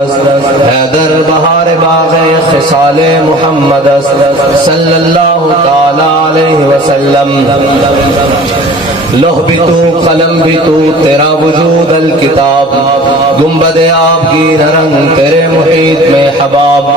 حیدر بہار باغ خصال محمد صلی اللہ تعالی علیہ وسلم. لوح بھی تو قلم بھی تو تیرا وجود الکتاب، گنبد آب کی رنگ تیرے محیط میں حباب،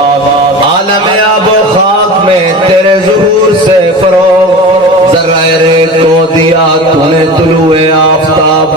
عالم آب و خاک میں تیرے ظہور سے فروغ، ذرہ ریت کو دیا تو نے طلوع آفتاب،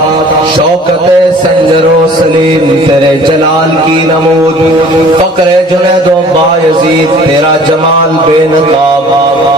شوکت سنجر و سلیم تیرے جلال کی نمود، فقر جنید و بایزید تیرا جمال بے نقاب،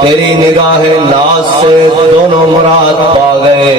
تیری نگاہ ناز سے دونوں مراد پا گئے،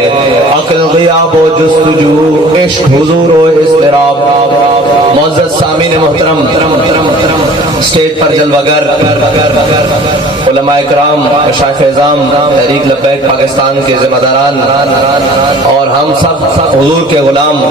عقل غیاب و جستجو، عشق حضور و اضطراب. معزز سامعین محترم، اسٹیج پر جلوگر علماء اکرام، مشائخ اعظام، تحریک لبیک پاکستان کے ذمہ داران اور ہم سب حضور کے غلام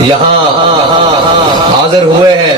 یہاں حاضر ہوئے ہیں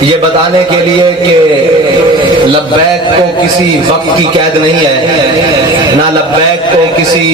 یہ بتانے کے لیے کہ لبیک کو کسی وقت کی قید نہیں ہے، نہ لبیک کو کسی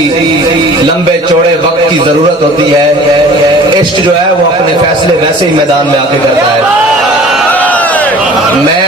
لمبے چوڑے وقت کی ضرورت ہوتی ہے. عشق جو ہے وہ اپنے فیصلے ویسے ہی میدان میں آ کے کرتا ہے. میں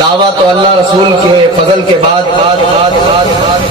دعویٰ تو اللہ رسول کے فضل کے بعد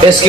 اس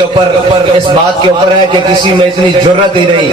بات کے اوپر ہے کہ کسی میں اتنی جرت ہی نہیں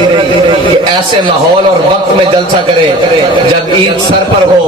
کہ ایسے ماحول اور وقت میں جلسہ کرے جب عید سر پر ہو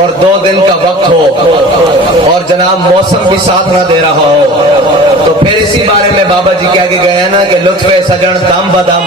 اور 2 دن کا وقت ہو اور جناب موسم بھی ساتھ نہ دے رہا ہو. تو پھر اسی بارے میں بابا جی کہہ کے گئے ہیں نا کہ لطف سجن دم بدم،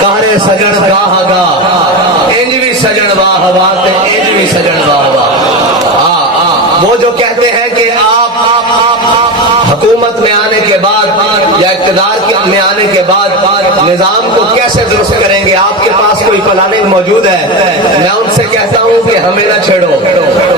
کہرے سجن گاہ گاہ، انج بھی سجن واہ واہ تے انج بھی سجن واہ واہ. وہ جو کہتے ہیں کہ آپ حکومت میں آنے کے بعد یا اقتدار میں آنے کے بعد نظام کو کیسے درست کریں گے، آپ کے پاس کوئی پلاننگ موجود ہے؟ میں ان سے کہتا ہوں کہ ہمیں نہ چھیڑو،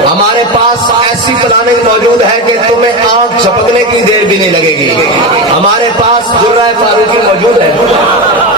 ہمارے پاس ایسی پلاننگ موجود ہے کہ تمہیں آنکھ جھپکنے کی دیر بھی نہیں لگے گی. ہمارے پاس درہ فاروقی موجود ہے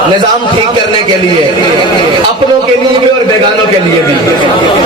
نظام ٹھیک کرنے کے لیے، اپنوں کے لیے بھی اور بیگانوں کے لیے بھی،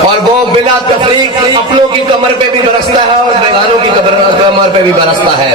اور وہ بلا تفریق اپنوں کی کمر پہ بھی برستا ہے اور بیگانوں کی کمر پہ بھی برستا ہے.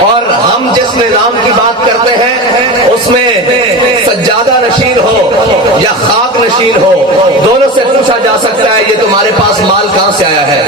اور ہم جس نظام کی بات کرتے ہیں اس میں سجادہ نشین ہو یا خاک نشین ہو، دونوں سے پوچھا جا سکتا ہے یہ تمہارے پاس مال کہاں سے آیا ہے،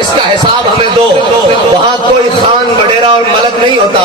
اس کا حساب ہمیں دو. وہاں کوئی خان وڈیرا اور ملک نہیں ہوتا،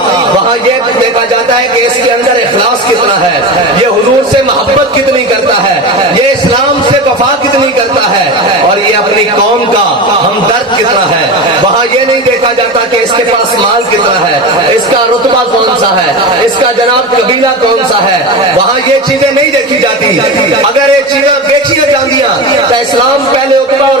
وہاں یہ دیکھا جاتا ہے کہ اس کے اندر اخلاص کتنا ہے، یہ حضور سے محبت کتنی کرتا ہے، یہ اسلام سے وفا کتنی کرتا ہے، اور یہ اپنی قوم کا ہمدرد کتنا ہے. وہاں یہ نہیں دیکھا جاتا کہ اس کے پاس مال کتنا ہے، اس کا رتبہ کون سا ہے، اس کا جناب قبیلہ کون سا ہے. وہاں یہ چیزیں نہیں دیکھی جاتی. اگر یہ چیزیں بیچی جاندیاں تو اسلام پہلے عقبہ اور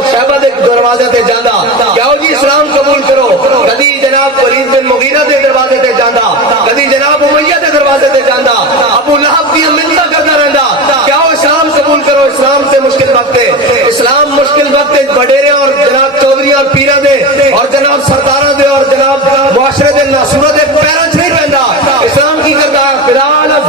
شیبہ دے دروازے تے جاندا، کہو جی اسلام قبول کرو. کدی جناب ولید بن مغیرہ دے دروازے تے جاندا، کدی جناب امیہ دے دروازے تے جاندا، ابو لہب دی منتیں کرتا رہندا، کہو اسلام قبول کرو. اسلام سے مشکل وقت ہے، اسلام مشکل وقت ہے وڈیرے اور جناب چودھری اور پیرا دے اور جناب سرداراں دے اور جناب معاشرے دے ناصورہ دے پیراں چ نہیں رہندا. اسلام کی کردا بلال از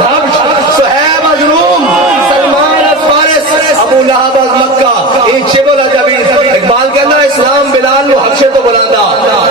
حبش، صہیب از روم، سلمان از فارس، ابو لہب از مکہ. این چبل جبی اقبال کہنا اسلام بلال نو حبشے تو بلاندا،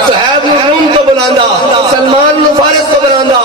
صہیب نو روم تو بلاندا، سلمان نو فارس تو بلاندا.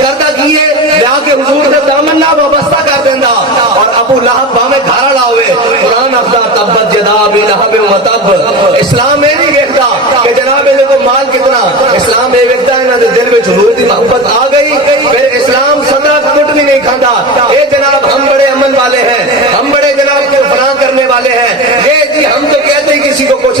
کردا کیے لیا کے حضور سے دامن نہ وابستہ کر دیندا، اور ابو لہب باویں گھر لا ہوئے قرآن افدا تبت جدا ابی لہب و تب. اسلام یہ نہیں دیکھتا کہ جناب یہ کو مال کتنا، اسلام یہ دیکھتا ہے انہاں دے دل وچ حضور دی محبت آ گئی. پھر اسلام صدرہ کٹ بھی نہیں کھاندا. اے جناب ہم بڑے امن والے ہیں، ہم بڑے جناب کو فلاں کرنے والے ہیں، یہ جی ہم تو کہتے ہیں کسی کو کچھ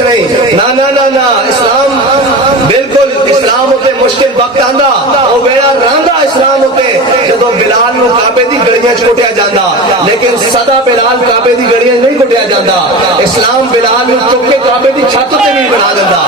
نہیں. نہ نہ نہ نہ، اسلام بالکل اسلام ہوتے مشکل وقت آندا او بیڑا راندا اسلام ہوتے جدو بلال نو کعبے دی گڑیاں چھوٹیا جاندا، لیکن سدا بلال کعبے دی گڑیاں نہیں کٹیا جاندا. اسلام بلال نو چک کے کعبے دی چھت تے بھی بنا دیندا.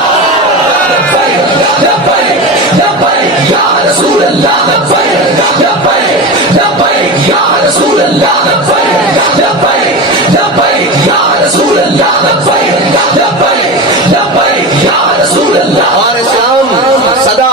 یا رسول اللہ لبیک لبیک لبیک یا رسول اللہ لبیک لبیک لبیک یا رسول اللہ لبیک لبیک لبیک یا رسول اللہ. اور اسلام صدا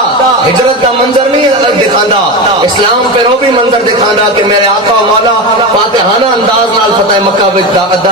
ہجرت کا منظر نہیں دکھاندا، اسلام پھر وہ بھی منظر دکھاندا کہ میرے آقا و مولا فاتحانہ انداز نال فتح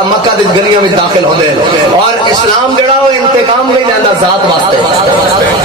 مکہ دی گلیاں وچ داخل ہوندے. اور اسلام جڑا وہ انتقام نہیں لیندا ذات واسطے.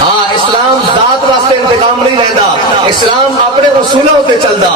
ہاں اسلام ذات واسطے تے کام نہیں لینا، اسلام اپنے اصولوں تے چلدا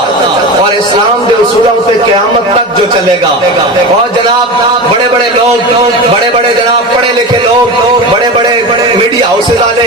اور اسلام دے اصولوں تے قیامت تک جو چلے گا۔ اور جناب بڑے بڑے لوگ، بڑے بڑے جناب پڑھے لکھے لوگ، بڑے بڑے میڈیا ہاؤسز والے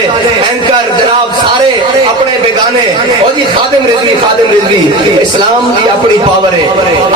اینکر جناب سارے اپنے بیگانے اور جی خادم رضوی، خادم رضوی، اسلام کی اپنی پاور ہے۔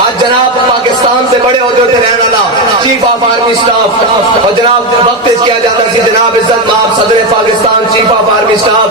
آج جناب پاکستان سے بڑے عہدے تے رہن والا چیف آف آرمی سٹاف اور جناب وقت کیا جاتا سی جناب عزت مآب صدر Pakistan chief of army staff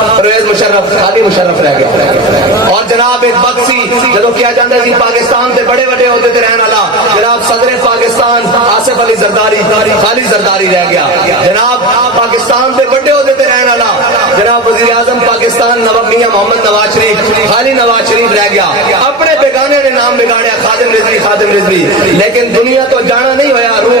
Pervez Musharraf, خالی مشرف رہ گیا۔ اور جناب ایک وقت سی جدو کیا جاتا سی پاکستان سے بڑے بڑے عہدے تے رہن والا جناب صدر پاکستان آصف علی زرداری، خالی زرداری رہ گیا۔ جناب پاکستان سے بڑے عہدے تے رہن والا جناب وزیر اعظم پاکستان میاں محمد نواز شریف، خالی نواز شریف رہ گیا۔ اپنے بیگانے نے نام بگاڑیا خادم رضوی، خادم رضوی، لیکن دنیا تو جانا نہیں ہویا روح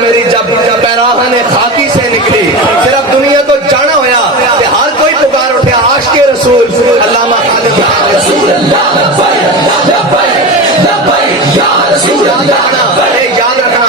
میری جب پیراہن خاکی سے نکلی، صرف دنیا تو جانا ہویا کہ ہر کوئی پکار اٹھیا عاشق رسول علامہ خالد رسول اللہ، یاد رکھنا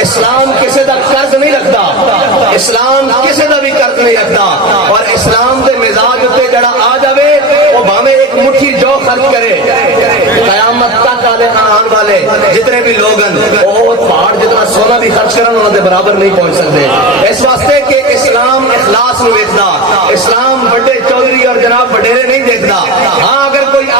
اسلام کسی دا قرض نہیں رکھتا، اسلام کسی دا بھی قرض نہیں رکھتا، اور اسلام دے مزاج تے جڑا آ جاوے وہ بھاویں ایک مٹھی جو خرچ کرے قیامت تک آنے والے جتنے بھی لوگ ہیں وہ پہاڑ جتنا سونا بھی خرچ کرن انہاں دے برابر نہیں پہنچ سکتے، اس واسطے کہ اسلام اخلاص نو ویکھدا، اسلام بڑے چودھری اور جناب وڈیرے نہیں دیکھدا۔ ہاں اگر کوئی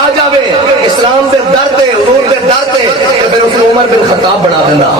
آ جاوے اسلام دے در تے، حضور دے در تے، تو پھر اس کو عمر بن خطاب بنا دینا،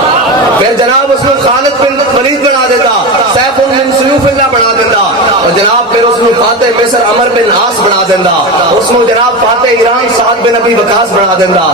پھر جناب اس کو خالد بن ولید بنا دیتا، سیف بن سیوف اللہ بنا دیتا، اور جناب پھر اس کو فاتح مصر عمر بن عاص بنا دیتا، اس کو جناب فاتح ایران سعد بن ابی وقاص بنا دیتا۔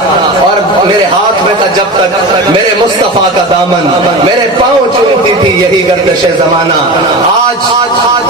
اور میرے ہاتھ میں تھا جب تک میرے مصطفیٰ کا دامن، میرے پاؤں چومتی تھی یہی گردش زمانہ۔ آج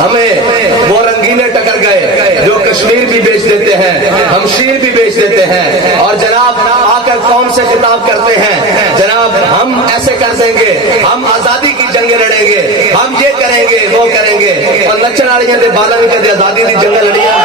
ہمیں وہ رنگینے ٹکر گئے جو کشمیر بھی بیچ دیتے ہیں، ہم شیر بھی بیچ دیتے ہیں، اور جناب آ کر قوم سے خطاب کرتے ہیں جناب ہم ایسے کر دیں گے، ہم آزادی کی جنگیں لڑیں گے، ہم یہ کریں گے وہ کریں گے، اور نچن والی دے بالا بھی کہتے آزادی کی جنگیں لڑیاں۔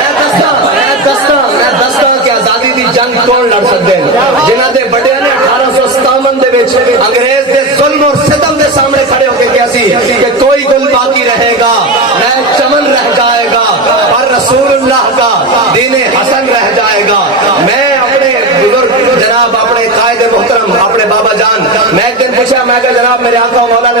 میں دستا کہ آزادی دی جنگ کون لڑ سکتے ہیں؟ جنہ دے بڑے نے 1857 دے وچ انگریز دے ظلم اور ستم دے سامنے کھڑے ہو کے کیا سی کہ کوئی گل باقی رہے گا، نہ چمن رہ جائے گا، پر رسول اللہ کا دین حسن رہ جائے گا۔ میں اپنے بزرگ جناب اپنے قائد محترم اپنے بابا جان میں ایک دن پوچھا، میں کہ جناب میرے آقا مولا نے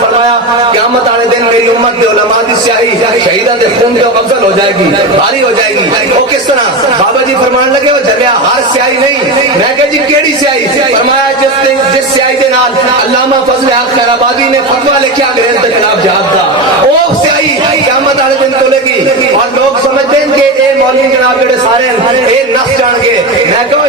فرمایا قیامت والے دن میری امت دے علماء دی سیاہی شہیداں دے خون تے افضل ہو جائے گی، بھاری ہو جائے گی۔ وہ کس طرح؟ بابا جی فرمان لگے وہ جلیا ہر سیاہی نہیں۔ میں کہ جی کیڑی سیاہی؟ فرمایا جس سیاہی دے نال علامہ فضل حق خیر آبادی نے فتویٰ لکھیا انگریز کے خلاف جہاد دا، وہ سیاہی قیامت والے دن کھلے گی۔ اور لوگ سمجھتے ہیں کہ اے مولوی جناب جڑے سارے اے نس جان گے، میں کہ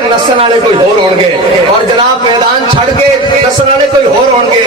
نسن والے کوئی ہور ہون گے، اور جناب میدان چھڑ کے نسن والے کوئی ہور ہون گے،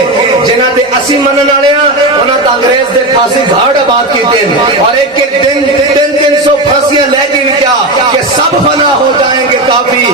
جنہاں دے اسی منن والے انہاں تے انگریز دے پھانسی گھاٹ آباد کیتے ہیں، اور ایک ایک دن 300 پھانسیاں لے کے بھی کیا کہ سب فنا ہو جائیں گے کافی،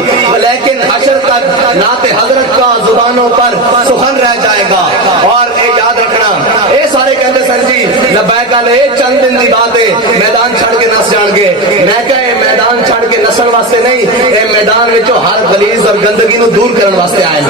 لیکن حشر تک نعت حضرت کا زبانوں پر سخن رہ جائے گا۔ اور اے یاد رکھنا اے سارے کہتے سن جی لبیک والے چند دن دی بات ہے میدان چھڑ کے نس جان گے، میں کہ میدان چھڑ کے نسن واسطے نہیں، اے میدان وچوں ہر غلیظ اور گندگی نو دور کرن واسطے آئے ہیں۔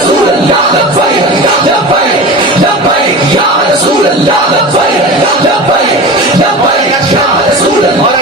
رسول اللہ لبیک لبیک لبیک یا رسول اللہ لبیک لبیک لبیک یا رسول اللہ۔ اور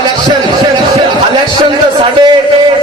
الیکشن تو ساڈے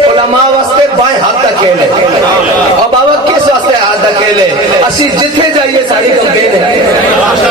علماء واسطے بائیں ہاتھ کا کھیل ہے، اور بابا کس واسطے ہاتھ کا کھیل ہے؟ اسی جتھے جائیے ساری کمپین ہے،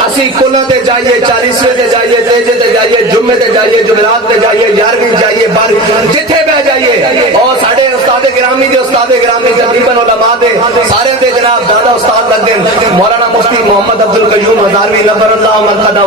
اسی کلوں تے جائیے، 40ویں تے جائیے، تیجے تے جائیے، جمعے تے جائیے، جمعرات تے جائیے، 11ویں جائیے، 12ویں جتھے بہ جائیے، اور ساڈے استاد گرامی دے استاد گرامی تقریباً علماء دے سارے تے جناب دادا استاد لگ دین، مولانا مفتی محمد عبد القیوم ہزاروی نبر اللہ مرقدہ،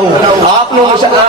آپ نو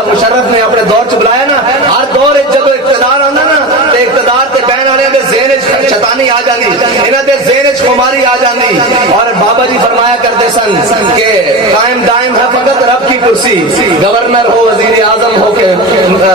مشرف نے اپنے دور چ بلایا نا، ہر دور جب اقتدار آندا نا تے اقتدار تے بہن والے دے ذہن وچ شیطانی آ جاندی، انہاں دے ذہن وچ خماری آ جاندی، اور بابا جی فرمایا کرتے سن کہ قائم دائم ہے فقط رب کی کرسی، گورنر ہو وزیر اعظم ہو کے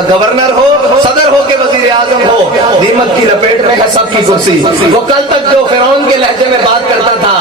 گورنر ہو صدر ہو کے وزیر اعظم ہو، دیمک کی لپیٹ میں ہے سب کی کرسی۔ وہ کل تک جو فرعون کے لہجے میں بات کرتا تھا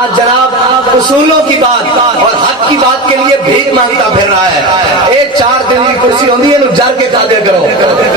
آج جناب اصولوں کی بات اور حق کی بات کے لیے بھیک مانگتا پھر رہا ہے۔ ایک 4 دن کی کرسی ہوندی ہے نو جر کے کھا دیا کرو،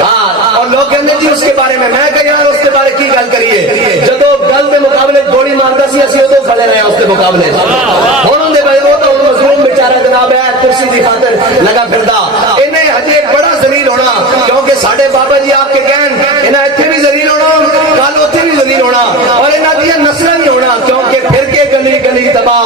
ہاں، اور لوگ کہتے جی اس کے بارے میں کہ یار اس کے بارے کی گل کریے، جدو گل کے مقابلے گولی مارتا سی اسی ادو کھڑے رہے اس کے مقابلے، ہوں دے بھائی وہ تو مظلوم بیچارہ جناب ہے کرسی کی خاطر لگا پھردا، انہیں ہجے بڑا ذلیل ہونا، کیونکہ ساڈے तबाह,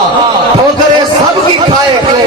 ठोकरें सब की खाए क्यों,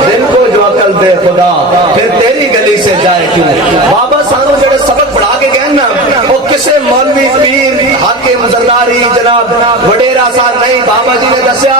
दिल को जो अकल दे खुदा फिर तेरी गली से जाए क्यों। बाबा सानू जेड़े सबक पढ़ा के गए ना, वो किसे मौलवी पीर हाकिम जरदारी जनाब वडेरा साहब नहीं, बाबा जी ने दसिया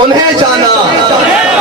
उन्हें जाना,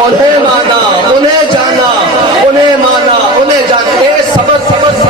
उन्हें माना, उन्हें जाना, उन्हें माना, उन्हें जाना। ये सबक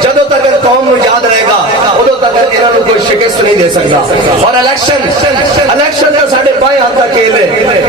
जदों तक कौम को याद रहेगा उदों तक इन्होंने कोई शिकस्त नहीं दे सकता। और इलेक्शन का साढ़े बाएं हाथ का खेल है,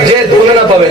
जे धूल ना पवे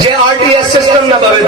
जे आरटीएस सिस्टम ना पवे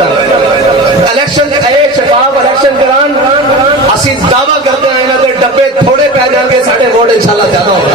इलेक्शन शफाफ इलेक्शन करान, असी दावा करते हैं इन्होंने के डब्बे थोड़े पै जाएंगे, साढ़े वोट इंशाल्लाह ज्यादा होंगे।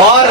और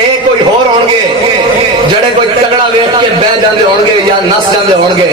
एक कोई होर होंगे जड़े कोई तगड़ा वेख के बह जाते होंगे या नस जाते होंगे,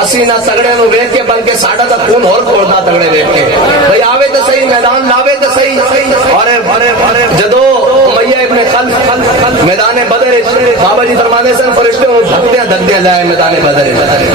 असी ना तगड़े नु वेख के बल्कि साडा दा खून होर खोलदा तगड़े वेख के, भाई आवे तो सही मैदान लावे तो सही। और जदों उमैया इब्ने खल्फ मैदान बदर बाबा जी फरमाने सन फरिश्ते धकदे लाए मैदान बदर,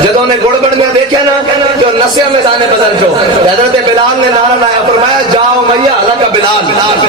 जदों ने गुड़गड़ में देखा ना जो नसिया मैदान बदर जो हजरत बिलाल ने नारा लाया, फरमाया जाओ मैया अलग का बिलाल,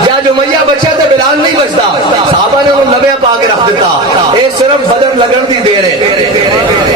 जा जो मैया बचा तो बिलाल नहीं बचता। साहबा ने उन्हें लबे पा के रख देता, ये सिर्फ बदर लगन दी देर है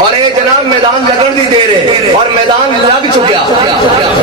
और ये जनाब मैदान लगन दी देर है और मैदान लग चुका।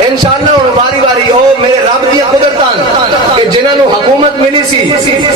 इंशाअल्लाह हुण बारी बारी ओ मेरे रब दी कुदरतां कि जिन्होंने हुकूमत मिली सी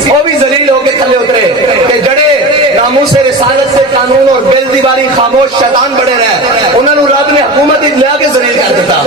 वो भी जलील होके थले उतरे कि जड़े नामूसे रिसालत से कानून और बिल दी बारी खामोश शैतान बड़े रहे, उन्होंने रब ने हुकूमत लिया के जलील कर देता।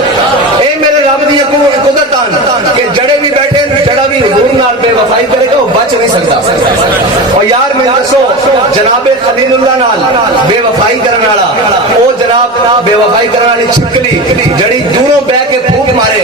ए मेरे रब दी कुदरतां कि जड़े भी बैठे जड़ा भी हुजूर नाल बेवफाई करेगा वो बच नहीं सकता। और यार मैं दसो जनाबे खलीलुल्लाह नाल बेवफाई करने वाला वो जनाब बेवफाई करने वाली छिपकली जड़ी दूरों बह के फूक मारे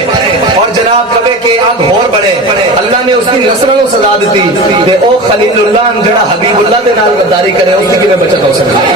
और जनाब कबे के आग होर बढ़े, अल्लाह ने उसकी नस्लों को सजा दी ते ओ खलीलुल्लाह जड़ा हबीबुल्लाह दे नाल गद्दारी करे उसकी किवें बचत हो सकती है।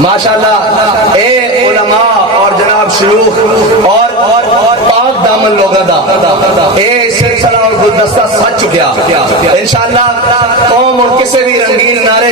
माशाअल्लाह ए उलमा और जनाब शयूख और पाक दामन लोगों दा ए सिलसिला और गुलदस्ता सच चुकिया। इंशाअल्लाह कौम और किसी भी रंगीन नारे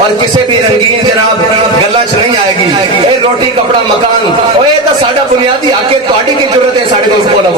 और किसी भी रंगीन जनाब गल्ला च नहीं आएगी। ए रोटी कपड़ा मकान और ये तो साडा बुनियादी हक है, तुहाडी की जरूरत है साडे कोल बोलो,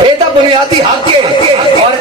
ये तो बुनियादी हक है। और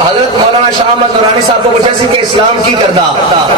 हजरत मौलाना शाह अहमद नूरानी साहब को पूछा सी कि इस्लाम की करदा,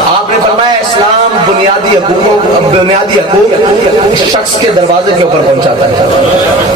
आपने फरमाया इस्लाम बुनियादी हकूक शख्स के दरवाजे के ऊपर पहुंचाता है।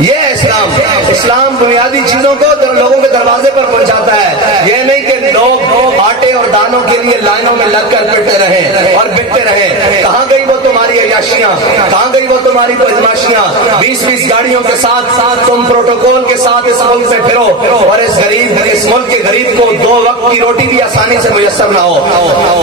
ये है इस्लाम। इस्लाम बुनियादी चीजों को लोगों के दरवाजे पर पहुंचाता है। ये नहीं कि लोग आटे और दानों के लिए लाइनों में लगकर पिटते रहे और बिकते रहे। कहाँ गई वो तुम्हारी अयाशियां, कहाँ गई वो तुम्हारी बदमाशियां। 20-20 गाड़ियों के साथ तुम प्रोटोकॉल के साथ इस मुल्क में फिरो और इस मुल्क के गरीब को 2 वक्त की रोटी भी आसानी से मुयस्सर ना हो।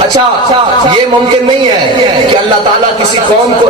अच्छा ये मुमकिन नहीं है कि अल्लाह ताला किसी कौम को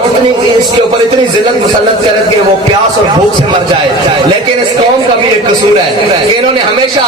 इसके ऊपर इतनी जिल्लत मुसल्लत करे कि वो प्यास और भूख से मर जाए, लेकिन इस कौम का भी एक कसूर है कि इन्होंने हमेशा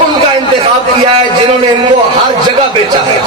उनका इंतखाब किया है जिन्होंने इनको हर जगह बेचा है,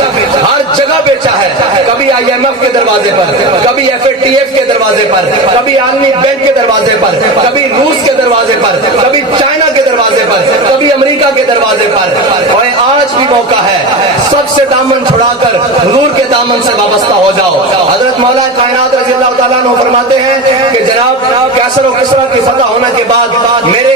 हर जगह बेचा है। कभी IMF के दरवाजे पर, कभी FATF के दरवाजे पर, कभी आलमी बैंक के दरवाजे पर, कभी रूस के दरवाजे पर, कभी चाइना के दरवाजे पर, कभी अमेरिका के दरवाजे पर। और आज भी मौका है सबसे दामन छुड़ाकर हुजूर के दामन से वाबस्ता हो जाओ। हजरत मौला कायनात रज़ी अल्लाह तआला अन्हु फरमाते हैं कि जनाब कैसर और किसरा की फतह होने के बाद मेरे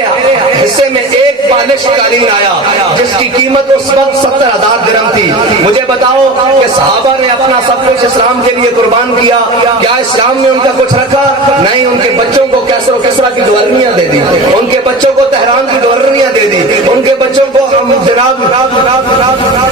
हिस्से में एक बालिश कालीन आया जिसकी कीमत उस वक्त 70,000 दिरहम थी। मुझे बताओ कि सहाबा ने अपना सब कुछ इस्लाम के लिए कुर्बान किया, क्या इस्लाम ने उनका कुछ रखा? नहीं, उनके बच्चों को कैसर और किसरा की गवर्नियां दे दी, उनके बच्चों को तेहरान की गवर्नियां दे दी, उनके बच्चों को जनाब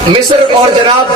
मिस्र और जनाब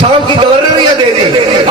शाम की गवर्नियां दे दी।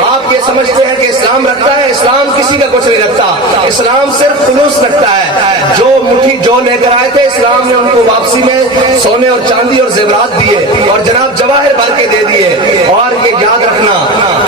आप ये समझते हैं कि इस्लाम रखता है? इस्लाम किसी का कुछ नहीं रखता। इस्लाम सिर्फ खुलूस रखता है। जो मुट्ठी जो लेकर आए थे इस्लाम ने उनको वापसी में सोने और चांदी और जेवरात दिए और जनाब जवाहिर भर के दे दिए। और ये याद रखना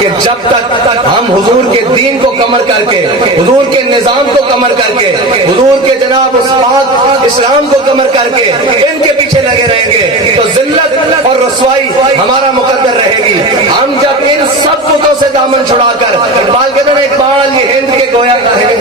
कि जब तक हम हुजूर के दीन को कमर करके, हुजूर के निजाम को कमर करके, हुजूर के जनाब उस पाक इस्लाम को कमर करके इनके पीछे लगे रहेंगे तो जिल्लत और रसवाई हमारा मुकद्दर रहेगी। हम जब इन सब बुतों से दामन छुड़ाकर, इकबाल कहता है इकबाल ये हिंद के गोया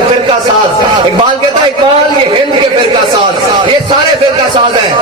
फिरका साज, इकबाल कहता है इकबाल ये हिंद के फिरका साज, ये सारे फिरका साज हैं।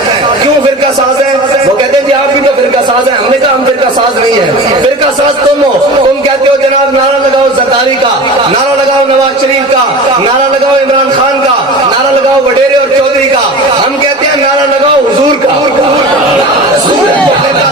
क्यों फिरका साज है? वो कहते हैं जी आप भी तो फिरका साज है। हमने कहा हम फिरका साज नहीं है, फिरका साज तुम हो। तुम क्या कहते हो जनाब नारा लगाओ जरदारी का, नारा लगाओ नवाज शरीफ का, नारा लगाओ इमरान खान का, नारा लगाओ वडेरे और चौधरी का। हम कहते हैं नारा लगाओ हुजूर का। का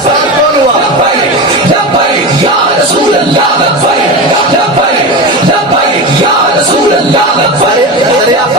साथ कौन हुआ? अरे आप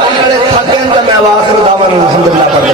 थके तो मैं आखिर दामन अल्हम्दुलिल्लाह पढ़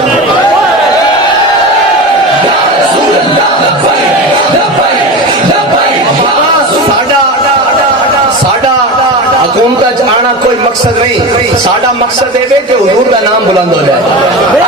हुकूमत आना कोई मकसद नहीं, साडा मकसद है कि हुजूर का नाम बुलंद हो जाए,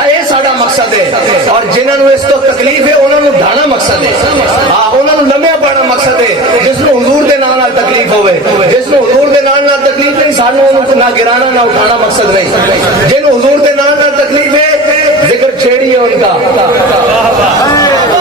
ये साडा मकसद है। और जिन्होंने इस तो तकलीफ है उन्होंने ढाना मकसद है, हाँ उन्होंने लम्या पाना मकसद है। जिसने हुजूर के नाम नाल तकलीफ होवे, जिसने हुजूर के नाम नाल तकलीफ नहीं, सानू उनको ना गिराना ना उठाना मकसद नहीं। जिन हुजूर के नाम नाल तकलीफ है जिक्र छेड़िए उनका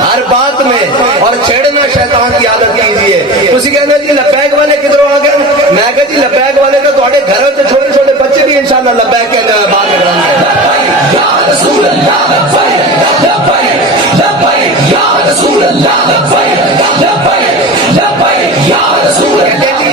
हर बात में, और छेड़ना शैतान की आदत कीजिए। तुसी कहते जी लब्बैक वाले किधरों आ गए, मैं कहा जी लब्बैक वाले तो थोड़े घरों से छोटे छोटे बच्चे भी इंशाल्लाह लब्बैक के बाहर निकलेंगे।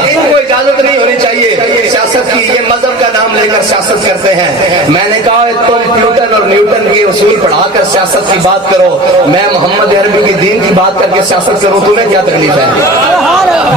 इनको इजाजत नहीं होनी चाहिए सियासत की, ये मजहब का नाम लेकर सियासत करते हैं। मैंने कहा तुम न्यूटन और न्यूटन के उसूल पढ़ाकर सियासत की बात करो, मैं मोहम्मद अरबी की दीन की बात करके सियासत करूं, तुम्हें क्या तकलीफ है?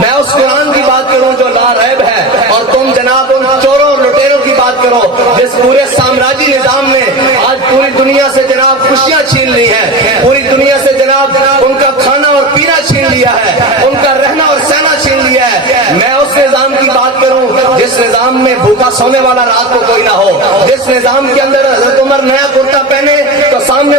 मैं उस कुरान की बात करूं जो ला रैब है, और तुम जनाब उन चोरों और लुटेरों की बात करो जिस पूरे साम्राज्य निजाम ने आज पूरी दुनिया से जनाब खुशियां छीन ली हैं, पूरी दुनिया से जनाब उनका खाना और पीना छीन लिया है, उनका रहना और सहना छीन लिया है। मैं उस निजाम की बात करूं जिस निजाम में भूखा सोने वाला रात को कोई ना हो, जिस निजाम के अंदर हज़रत उमर नया कुर्ता पहने तो सामने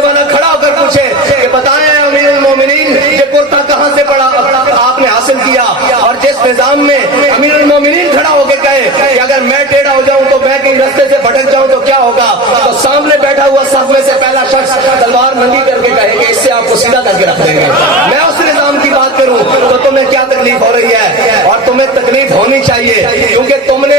वाला खड़ा होकर पूछे कि बताएं अमीरुल मोमिनीन ये कुर्ता कहां से पड़ा आपने हासिल किया, और जिस निजाम में अमीरुल मोमिनीन खड़ा होकर कहे कि अगर मैं टेढ़ा हो जाऊं तो मैं कहीं रास्ते से भटक जाऊं तो क्या होगा, तो सामने बैठा हुआ सब में से पहला शख्स तलवार नंगी करके कहे कि इससे आपको सीधा करके रख देंगे। मैं उस निजाम की बात करूं तो तुम्हें क्या तकलीफ हो रही है? और तुम्हें तकलीफ होनी चाहिए क्योंकि तुमने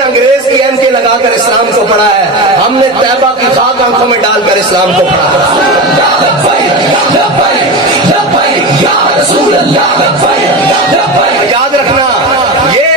अंग्रेज की एम के लगाकर इस्लाम को पढ़ा है, हमने तैबा की खाक आंखों में डालकर इस्लाम को पढ़ा है। याद रखना ये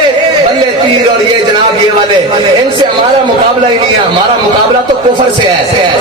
बल्ले तीर और ये जनाब ये वाले इनसे हमारा मुकाबला ही नहीं है, हमारा मुकाबला तो कुफर से है,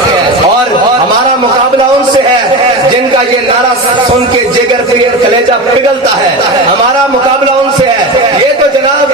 और हमारा मुकाबला उनसे है जिनका ये नारा सुन के जिगर कलेजा पिघलता है। हमारा मुकाबला उनसे है। ये तो जनाब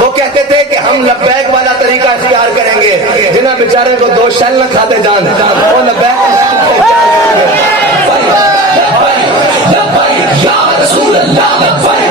वो कहते थे कि हम लब्बैक वाला तरीका इख्तियार करेंगे, जिन्हें बेचारे को दो शैल न खाते जान वो लब्बैक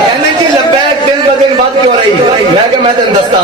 कहने की लब्बैक दिन ब दिन बात क्यों रही? मैं तेन दसता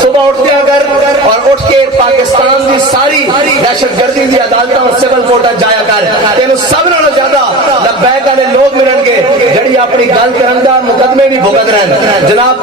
सुबह उठते अगर और उठ के पाकिस्तान की सारी दहशतगर्दी की अदालत सिविल कोर्ट जाया कर, तेन सब नालों ज्यादा लब्बैक वाले लोग मिलणगे जड़ी अपनी गल करन दा मुकदमे भी भुगत रहन, जनाब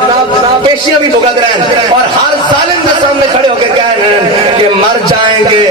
पेशियां भी भुगत रहन, और हर जालिम के सामने खड़े होकर कह रहे हैं कि मर जाएंगे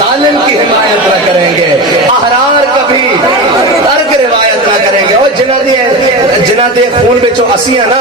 जालिम की हिमायत न करेंगे, अहरार कभी तर्क रिवायत न करेंगे। और जिन्हां दे खून विचों असी है ना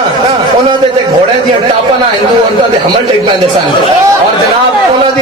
उन्हां दे ते घोड़े दी टापा ना हिंदू उन्हां दे हमल टिक पैंदे सन, और जनाब उन्हां दी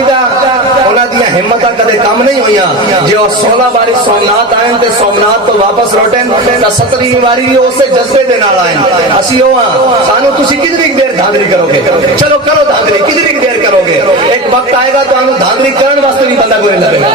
हिम्मतां कदे कम नहीं हुईयां। जो 16 बारी सोमनाथ आए ते सोमनाथ तो वापस लौटन तां 17वीं बारी उसे जज्बे दे नाल आए। असी ओ हां, सानू तुसी कितनी देर धांधली करोगे? चलो करो धांधली, कितनी देर करोगे? एक वक्त आएगा तो आनू धांधली करन वास्ते भी बंदा कोई लगेगा।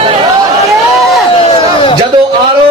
जदों आरो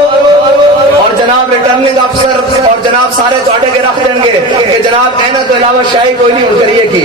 और जनाब रिटर्निंग अफसर और जनाब सारे थोड़े के रख देंगे कि जनाब एना तो अलावा शाही कोई नहीं करिए की,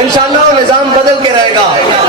इंशाल्लाह निजाम बदल के रहेगा,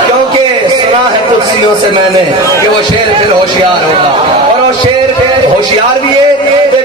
क्योंकि सुना है कुर्सियों से मैंने कि वो शेर फिर होशियार होगा, और वो शेर फिर होशियार भी है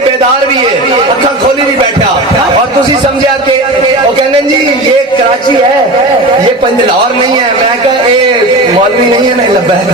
बेदार भी है, अखा खोली भी बैठा। और तुसी समझा कि वो कहने जी ये कराची है ये पंजलाहौर नहीं है, मैं कहा ये मौलवी नहीं है, नहीं लब्बैक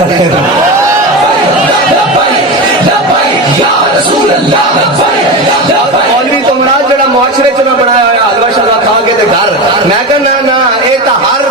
मौलवी तो मराज जरा मुआशरे च बनाया हुआ हलवा शलवा खा के घर, मैं कहा ना ना ये तो हर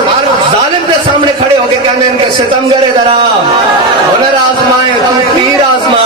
जालिम के सामने खड़े होके कहने इनके सितमगर दरा हुनर आजमाए तुम तीर आजमा।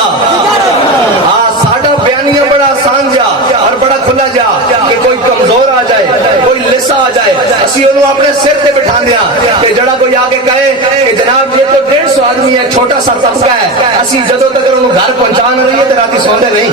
हाँ साडा बयानिया बड़ा आसान जा और बड़ा खुला जा कि कोई कमजोर आ जाए कोई लिसा आ जाए असी उन्होंने अपने सिर से बिठा दिया कि जड़ा कोई आके कहे कि जनाब ये तो 150 आदमी है, छोटा सा तबका है, असी जदों तक उन्होंने घर पहुंचा नहीं रही है तो राती सौंदे नहीं।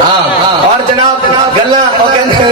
हाँ और जनाब गल्ला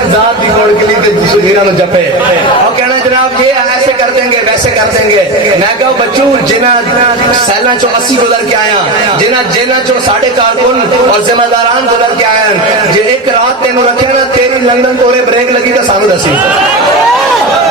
जात की कोड़ के लिए सुधीरा नु जपे और कहना जनाब ये ऐसे कर देंगे वैसे कर देंगे। मैं कहा बच्चू जिन्हें सैला चो 80 गुजर के आया, जिन्हें चो 4.5 गुण और जिम्मेदारान गुजर के आया, जे एक रात तेन रखे ना तेरी लंदन कोरे ब्रेक लगी तो सानू दसी।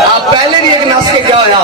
आप पहले भी एक नस के क्या होया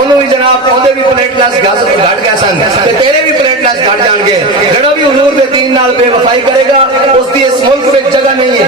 उन्होंने भी जनाब पौधे भी प्लेटलेस घट गए सन ते तेरे भी प्लेटलेस घट जाएंगे। जड़ा भी हुजूर दे दीन नाल बेवफाई करेगा उसकी इस मुल्क में जगह नहीं है।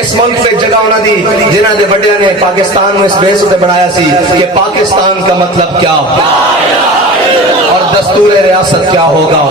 इस मुल्क में जगह उन्हां दी जिन्हां दे वड्डियां ने पाकिस्तान में इस बेस उते बनाया सी कि पाकिस्तान का मतलब क्या और दस्तूर रियासत क्या होगा।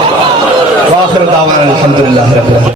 वाखिर दावाना अल्हम्दुलिल्लाह रब्बिल आलमीन।